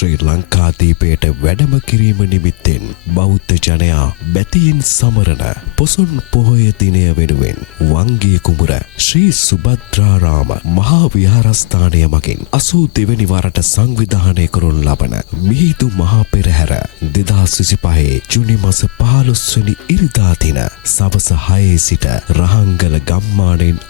ශ්‍රී ලංකාදීපයට වැඩම කිරීම නිමිත්තෙන් බෞද්ධ ජනයා බැතියෙන් සමරන පොසොන් පොහොය දිනය වෙනුවෙන් වංගිය කුඹුර ශ්‍රී සුභද්‍රාරාම මහා විහාරස්ථානය මගින් 82 වෙනි වරට සංවිධානය කරනු ලබන මිහිඳු මහා පෙරහැර 2025 ජුනි මාස 15 වෙනි ඉරිදා දින සවස 6 සිට රහංගල ගම්මානයෙන්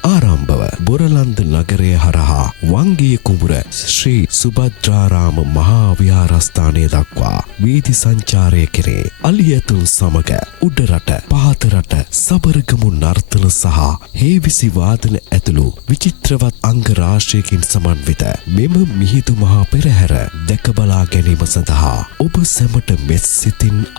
ආරම්භව බොරලන්ද නගරය හරහා වංගිය කුඹුර ශ්‍රී සුභද්‍රාරාම මහා විහාරස්ථානය දක්වා වීදි සංචාරය කෙරේ. අලියතුන් සමග උඩරට පහතරට සබරගමු නර්තන සහ හේවිසි වාදන ඇතුළු විචිත්‍රවත් අංග රාශියකින් සමන්විත මෙම මිහිඳු මහා පෙරහැර දැක බලා ගැනීම සඳහා ඔබ සැමට මෙත් සිතින්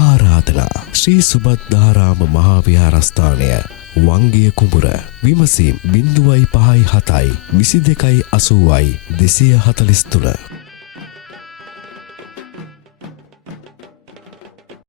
ආරාධනා. ශ්‍රී සුභද්‍රාරාම මහා විහාරස්ථානය වංගිය කුඹුර විමසීම් 0.57 22.80 243